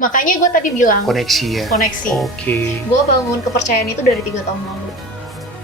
Makanya gue tadi bilang Koneksi ya. koneksi. Oke. Gue bangun kepercayaan itu dari 3 tahun lalu.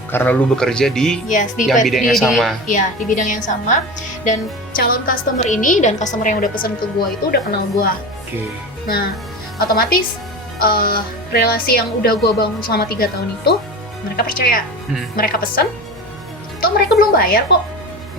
Karena lu bekerja di Yes, yang bidangnya sama. Ya, di bidang yang sama. Dan calon customer ini dan customer yang udah pesen ke gue itu udah kenal gue. Oke. Nah, otomatis relasi yang udah gue bangun selama 3 tahun itu, mereka percaya. Mereka pesen, toh mereka belum bayar kok.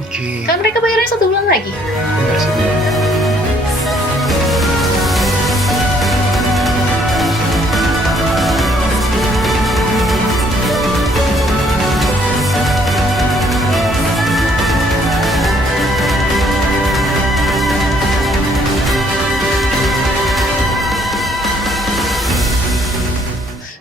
Oke. Kan mereka bayarnya 1 bulan lagi. Benar sih.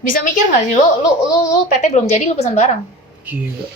Bisa mikir nggak sih lu PT belum jadi, lu pesan barang. Gila.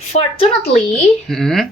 Fortunately, Mm-hmm.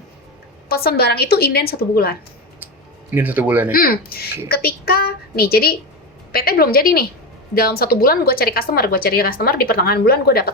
pesan barang itu inden 1 bulan. Ini 1 bulan ya? Oke. Ketika nih, jadi PT belum jadi nih. Dalam 1 bulan gue cari customer di pertengahan bulan gue dapet.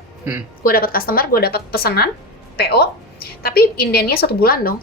Gue dapet customer, gue dapet pesanan PO, tapi indennya 1 bulan dong.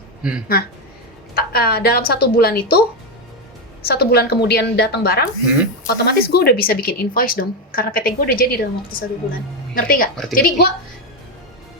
Nah, dalam 1 bulan itu, 1 bulan kemudian datang barang, otomatis gue udah bisa bikin invoice dong, karena PT gue udah jadi dalam waktu 1 bulan. Ngerti nggak? Jadi gue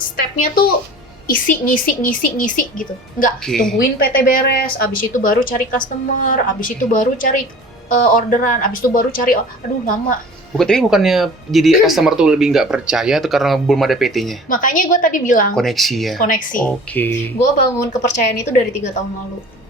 stepnya tuh ngisi gitu, nggak tungguin PT beres, abis itu baru cari customer, abis itu baru cari orderan, abis itu baru cari, aduh lama. Bukannya jadi customer tuh lebih nggak percaya atau karena belum ada PT-nya? Makanya gue tadi bilang Koneksi ya? koneksi. Oke. Gue bangun kepercayaan itu dari 3 tahun lalu.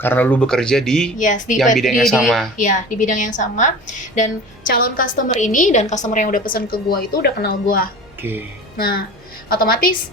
Karena lu bekerja di Yes, yang bidangnya sama. Ya, di bidang yang sama. Dan calon customer ini dan customer yang udah pesen ke gue itu udah kenal gue. Oke. Nah, otomatis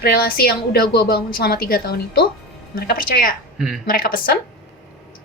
relasi yang udah gue bangun selama 3 tahun itu, mereka percaya. Mereka pesen,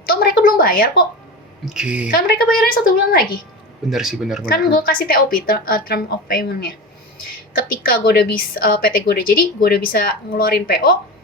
toh mereka belum bayar kok. Oke. Kan mereka bayarnya 1 bulan lagi. Bener sih, bener. Kan gue kasih TOP, term of payment-nya. Ketika gue udah bisa, PT gue udah jadi, gue udah bisa ngeluarin PO,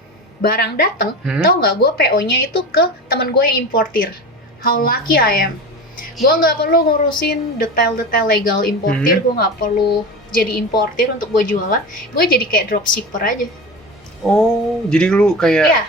barang dateng, tau nggak, gue PO-nya itu ke temen gue yang importir. How lucky I am. Gue nggak perlu ngurusin detail-detail legal importir, gue nggak perlu jadi importir untuk gue jualan, gue jadi kayak dropshipper aja. Oh, jadi lu kayak Iya,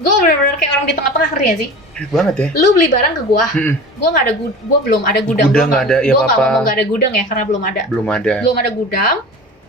gue benar-benar kayak orang di tengah-tengah, ngerti gak sih? enak banget ya? Lu beli barang ke gue, gue nggak ada, gue belum ada gudang. Gudang nggak ada, ya gue nggak apa-apa. ngomong nggak ada gudang ya, karena belum ada. Belum ada gudang,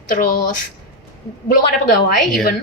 terus belum ada pegawai, even.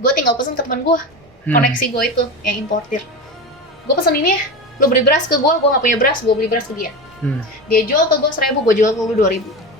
Gue tinggal pesen ke teman gue, koneksi gue itu yang importir. Gue pesen ini ya, lu beli beras ke gue nggak punya beras, gue beli beras ke dia. Dia jual ke gue 1.000, gue jual ke lu 2.000.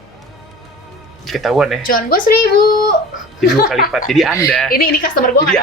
Ketahuan ya? Cuan gue 1.000. Jadi 2 kali lipat. Jadi Anda. Ini customer gue Jadi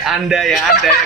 Anda ya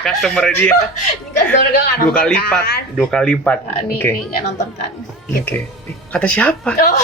customer dia. Ini customer gue nggak nonton 2 kali lipat. kan. 2 kali lipat. Oke. Ini nggak nonton kan. Oke. Kata siapa? Oh,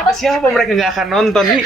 Kata siapa mereka nggak akan nonton nih?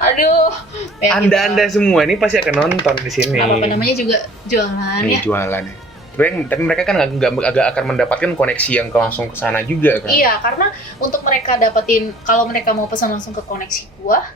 aduh. Ya Anda semua ini pasti akan nonton di sini. Apa namanya juga jualan Ini ya. jualan ya. Tapi mereka kan agak akan mendapatkan koneksi yang langsung ke sana juga kan. Iya, karena untuk mereka dapetin, kalau mereka mau pesan langsung ke koneksi gua,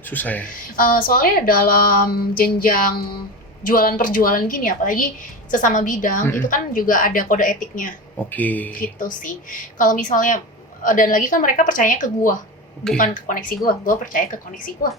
susah ya. soalnya dalam jenjang jualan perjualan gini, apalagi sesama bidang, itu kan juga ada kode etiknya. Oke. Gitu sih. Kalau misalnya, dan lagi kan mereka percayanya ke gua, bukan ke koneksi gua percaya ke koneksi gua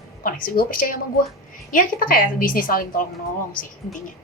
percaya sama gua. Ya kita kayak bisnis saling tolong-menolong sih intinya.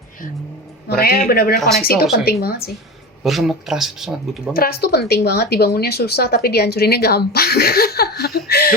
Makanya benar-benar koneksi itu penting banget sih. Baru sama trust itu sangat butuh banget. Trust tuh penting banget, dibangunnya susah tapi dihancurinnya gampang.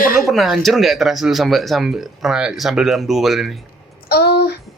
Lu pernah hancur nggak trust lu sampai dalam 2 bulan ini?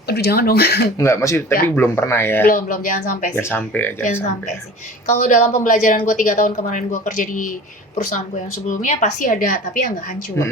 Aduh jangan dong. Enggak, masih tapi belum pernah ya. Belum, jangan sampai sih. Jangan sampai sih. Kalau dalam pembelajaran gue 3 tahun kemarin gue kerja di perusahaan gue yang sebelumnya pasti ada, tapi ya nggak hancur.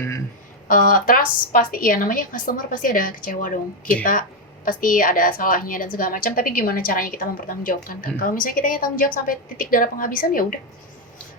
Trust pasti, ya namanya customer pasti ada kecewa dong. Kita pasti ada salahnya dan segala macam, tapi gimana caranya kita mempertanggungjawabkan kan? Kalau misalnya kita tanggung jawab sampai titik darah penghabisan, ya udah.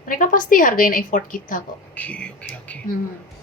Mereka pasti hargain effort kita kok. Oke.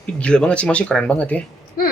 Gila banget sih, masih keren banget ya.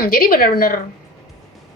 Jadi benar-benar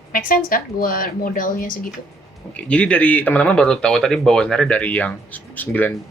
make sense kan gua modalnya segitu. Oke. Jadi dari teman-teman baru tahu tadi bahwa sebenarnya dari yang 9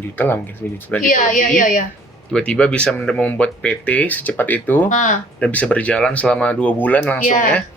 juta lah mungkin 9 juta Iya. Tiba-tiba bisa membuat PT secepat itu dan bisa berjalan selama 2 bulan langsung ya.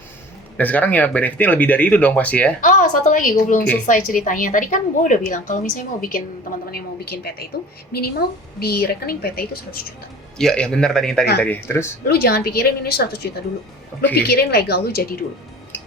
Dan sekarang ya benefitnya lebih dari itu dong pasti ya. Oh, satu lagi gue belum selesai ceritanya. Tadi kan gue udah bilang kalau misalnya mau bikin, teman-teman yang mau bikin PT itu minimal di rekening PT itu 100 juta. Ya benar tadi. Terus lu jangan pikirin ini 100 juta dulu. Lu pikirin legal lu jadi dulu.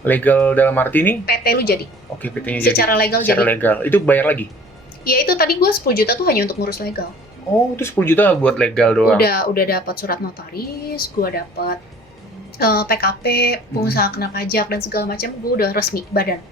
Legal dalam arti ini? PT lu jadi. Oke, PT-nya jadi. Secara legal Secara jadi. legal. Itu bayar lagi? Ya itu tadi gue 10 juta tuh hanya untuk ngurus legal. Oh, itu 10 juta buat legal doang? Udah dapat surat notaris, gue dapat PKP, pengusaha kena pajak dan segala macam, gue udah resmi badan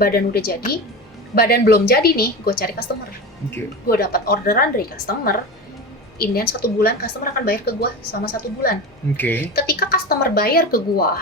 udah jadi. Badan belum jadi nih, gue cari customer. Gue dapat orderan dari customer. Inden 1 bulan customer akan bayar ke gue selama 1 bulan. Ketika customer bayar ke gue,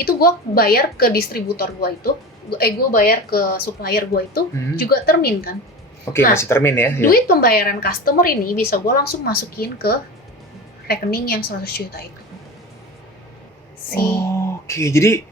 itu gue bayar ke distributor gue itu, gue bayar ke supplier gue itu juga termin kan. Nah, masih termin ya. Duit pembayaran customer ini bisa gue langsung masukin ke rekening yang 100 juta itu. Jadi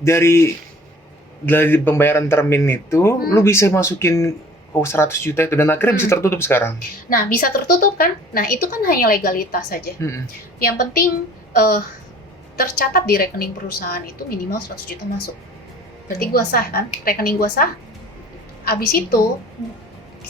dari pembayaran termin itu lu bisa masukin 100 juta itu dan akhirnya bisa tertutup sekarang. Nah, bisa tertutup kan? Nah, itu kan hanya legalitas saja. Yang penting tercatat di rekening perusahaan itu minimal 100 juta masuk. Berarti gua sah kan? Rekening gua sah. Abis itu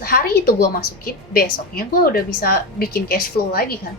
hari itu gua masukin, besoknya gua udah bisa bikin cash flow lagi kan.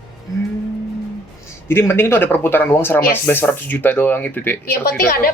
Jadi yang penting itu ada perputaran uang selama 100 juta doang itu deh. Yang penting ada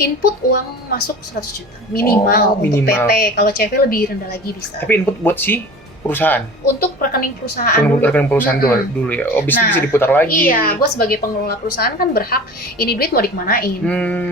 input uang masuk 100 juta minimal untuk PT. Kalau CV lebih rendah lagi bisa. Tapi input buat si perusahaan? Untuk rekening perusahaan dulu. Rekening perusahaan dulu ya. Bisa diputar lagi. Iya, gue sebagai pengelola perusahaan kan berhak ini duit mau dikemanain.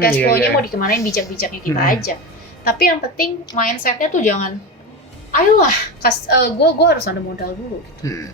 Cash flow-nya mau dikemanain, bijak-bijaknya kita aja. Tapi yang penting mindset-nya tuh jangan, ayolah, gue harus ada modal dulu gitu.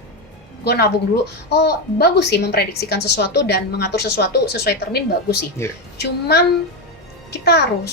Gue nabung dulu. Oh, bagus sih memprediksikan sesuatu dan mengatur sesuatu sesuai termin, bagus sih. Cuman kita harus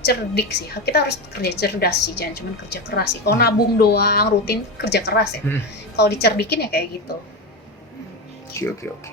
cerdik sih, kita harus kerja cerdas sih, jangan cuma kerja keras sih. Kalau nabung doang, rutin kerja keras ya. Kalau dicerdikin ya kayak gitu. Oke.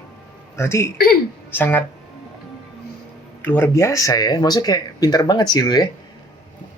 Berarti sangat luar biasa ya, maksudnya kayak pintar banget sih lu ya.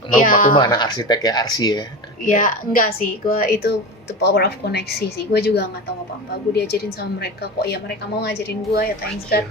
Aku mah anak arsitek ya, arsi ya. Ya enggak sih, gue itu the power of koneksi sih. Gue juga nggak tahu apa-apa, gue diajarin sama mereka kok. Ya mereka mau ngajarin gue ya, thanks God.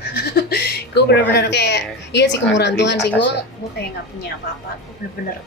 Gue bener-bener kayak, iya sih kemurahan Tuhan sih. Gue kayak nggak punya apa-apa. Gue bener-bener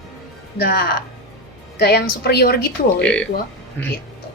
nggak yang superior gitu loh. Gue gitu.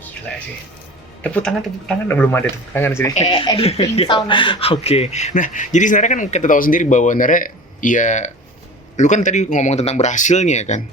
Gila sih. Tepuk tangan, belum ada tepuk tangan di sini. Editing sound aja. Oke. Nah, jadi sebenarnya kan kita tahu sendiri bahwa sebenarnya ya, lu kan tadi ngomong tentang berhasilnya kan.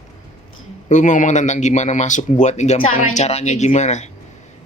Lu mau ngomong tentang gimana masuk buat gampang caranya gimana.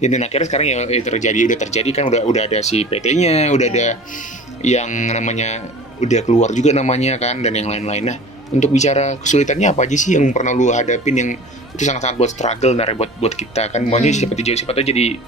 Ya, dan akhirnya sekarang ya udah terjadi kan, udah ada si PT-nya, udah ada yang namanya udah keluar juga namanya kan, dan yang lain-lain. Nah, untuk bicara kesulitannya apa aja sih yang pernah lu hadapin yang itu sangat-sangat buat struggle buat kita kan. Maunya siapa tahu jadi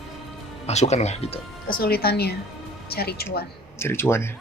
masukan lah gitu. Kesulitannya cari cuan ya.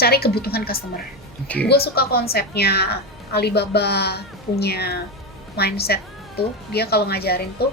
Cari kebutuhan customer. Gue suka konsepnya Alibaba punya mindset tuh, dia kalau ngajarin tuh,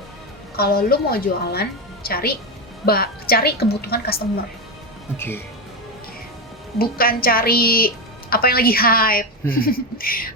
kalau lu mau jualan cari kebutuhan customer. Bukan cari apa yang lagi hype,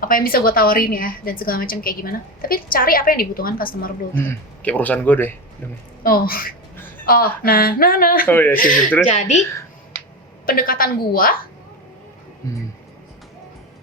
apa yang bisa gue tawarin ya dan segala macam kayak gimana. Tapi cari apa yang dibutuhkan customer lu. Kayak perusahaan gue deh. Nah. Oh ya, terus. Jadi pendekatan gue,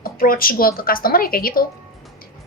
approach gue ke customer ya kayak gitu.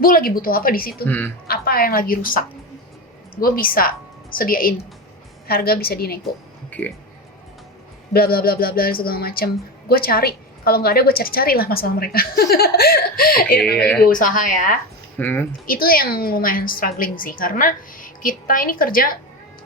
Bu lagi butuh apa di situ? Apa yang lagi rusak? Gue bisa sediain, harga bisa dinego. Bla bla bla bla bla segala macam. Gue cari, kalau nggak ada gue cari lah masalah mereka. Namanya gue usaha ya. Itu yang lumayan struggling sih, karena kita ini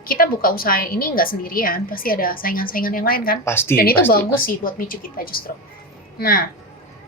kita buka usaha ini nggak sendirian, pasti ada saingan-saingan yang lain kan. Dan itu bagus sih buat micu kita justru. Nah,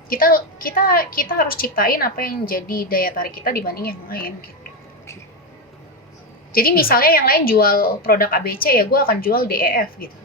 kita harus ciptain apa yang jadi daya tarik kita dibanding yang lain gitu. Jadi misalnya yang lain jual produk ABC, ya gue akan jual DEF gitu.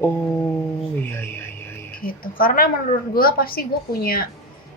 Oh iya. Gitu. Karena menurut gue pasti gue punya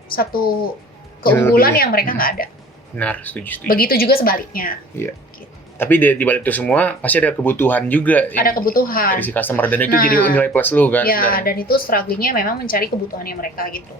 satu keunggulan yang mereka nggak ada. Benar, setuju. Begitu juga sebaliknya. Iya. Gitu. Tapi di balik itu semua pasti ada kebutuhan juga. Ada kebutuhan dari si customer, dan itu jadi nilai plus lu kan. Ya, sebenarnya. Dan itu strugglingnya memang mencari kebutuhannya mereka gitu.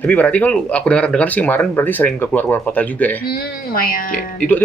Tapi berarti kalau aku dengar sih kemarin berarti sering ke keluar kota juga ya? Lumayan. Itu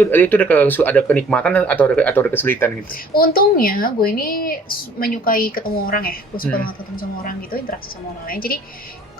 ada kenikmatan atau ada kesulitan gitu? Untungnya gue ini menyukai ketemu orang ya. Gue suka banget ketemu sama orang gitu, interaksi sama orang lain. Jadi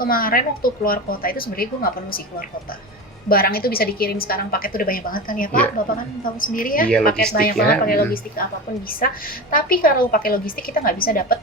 kemarin waktu keluar kota itu sebenarnya gue nggak perlu sih keluar kota. Barang itu bisa dikirim sekarang, paket udah banyak banget kan ya Pak? Bapak kan tahu sendiri ya, paket banyak banget, pakai logistik apapun bisa. Tapi kalau pakai logistik kita nggak bisa dapet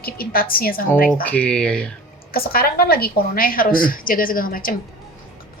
keep in touch-nya sama mereka. Iya. Sekarang kan lagi corona ya, harus jaga segala macem.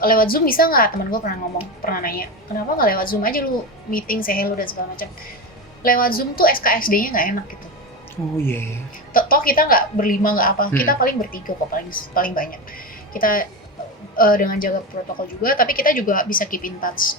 lewat Zoom bisa nggak? Teman gue pernah nanya, kenapa nggak lewat Zoom aja lu meeting, say hello dan segala macam. Lewat Zoom tuh SKSD-nya nggak enak gitu. Oh iya. Toh kita nggak berlima nggak apa, kita paling bertiga kok paling banyak. Kita dengan jaga protokol juga, tapi kita juga bisa keep in touch.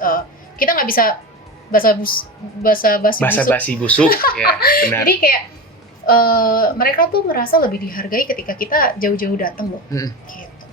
Kita nggak bisa basa-basi busuk. Ya, benar. Jadi kayak mereka tuh merasa lebih dihargai ketika kita jauh-jauh datang loh. Gitu.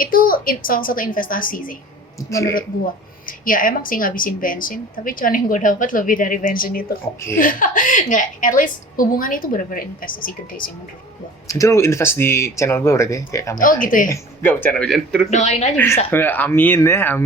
Itu salah satu investasi sih, menurut gua. Ya emang sih ngabisin bensin, tapi cuman yang gue dapat lebih dari bensin itu. Nggak, at least hubungan itu benar-benar investasi gede sih menurut gue. Itu lu invest di channel gue berarti kayak kamera. Oh gitu ya? Gak bercanda terus. Doain aja bisa. Amin ya.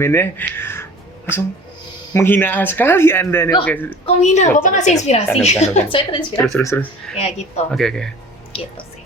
Langsung menghina sekali Anda nih. Loh, kok menghina? Bapak ngasih inspirasi. Saya terinspirasi. Terus. Ya gitu. Oke. Gitu sih.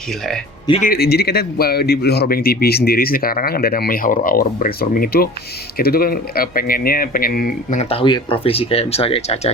Gila ya. Jadi kadang di Horror Bank TV sendiri sekarang kan ada namanya Our Brainstorming itu, kita tuh kan pengen mengetahui ya profesi kayak misalnya kayak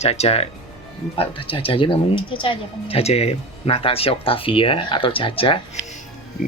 Caca aja namanya. Caca ya. Natasha Octavia atau Caca.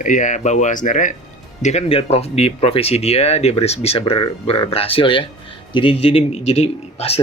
Ya bahwa sebenarnya dia kan di profesi dia bisa berhasil ya. Jadi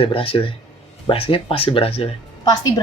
berhasil ya. Bahasanya pasti berhasil ya. Pasti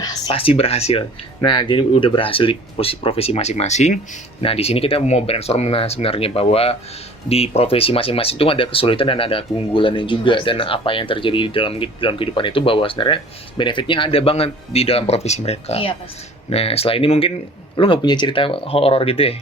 berhasil. Nah, jadi udah berhasil di profesi masing-masing. Nah, di sini kita mau brainstorm sebenarnya bahwa di profesi masing-masing itu ada kesulitan dan ada keunggulannya juga. Dan apa yang terjadi dalam kehidupan itu bahwa sebenarnya benefitnya ada banget di dalam profesi mereka. Iya, pasti. Nah, setelah ini mungkin lu nggak punya cerita horor gitu ya?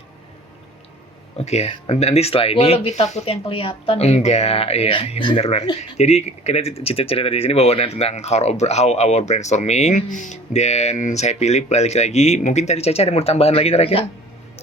Oke ya, nanti setelah ini. Gue lebih takut yang kelihatan. Enggak, iya benar. Jadi kita cerita di sini bahwa tentang how our brainstorming, dan saya pilih balik lagi. Mungkin tadi Caca ada mau tambahan lagi terakhir?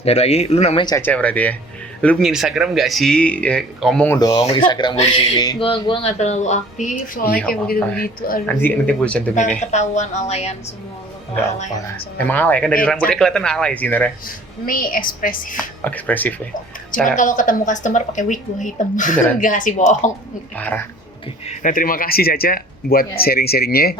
Nggak ada lagi. Lu namanya Caca berarti ya? Lu punya Instagram nggak sih? Ya, ngomong dong Instagram lu di sini. Gue nggak terlalu aktif soalnya kayak begitu. Nanti gue cantumin ya. Ketahuan alayan semua. Enggak apa. Emang alay kan dari rambutnya kelihatan alay sih sebenarnya. Ini ekspresif. Ekspresif ya. Cuman kalau ketemu customer pakai wig gue hitam. Beneran? Enggak sih, bohong. Parah. Oke. Nah, terima kasih Caca buat sharing-sharingnya.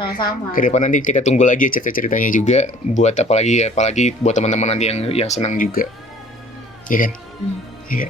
Sama-sama. Kedepan nanti kita tunggu lagi cerita-ceritanya juga buat apalagi buat teman-teman nanti yang senang juga. Iya kan? Iya.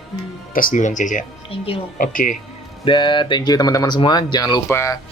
Tos dulu Caca. Thank you. Oke. Dan thank you teman-teman semua. Jangan lupa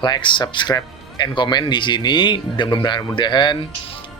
like, subscribe, and comment di sini, dan mudah-mudahan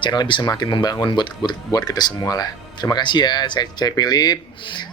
channelnya bisa makin membangun buat kita semua lah. Terima kasih ya, saya Philip,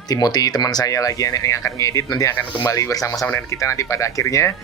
Timothy teman saya lagi yang akan ngedit, nanti akan kembali bersama-sama dengan kita nanti pada akhirnya.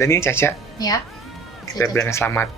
Dan ini Caca. Ya. Kita bilang selamat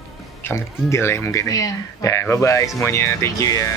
tinggal ya mungkin ya. Ya, bye-bye semuanya, thank you ya.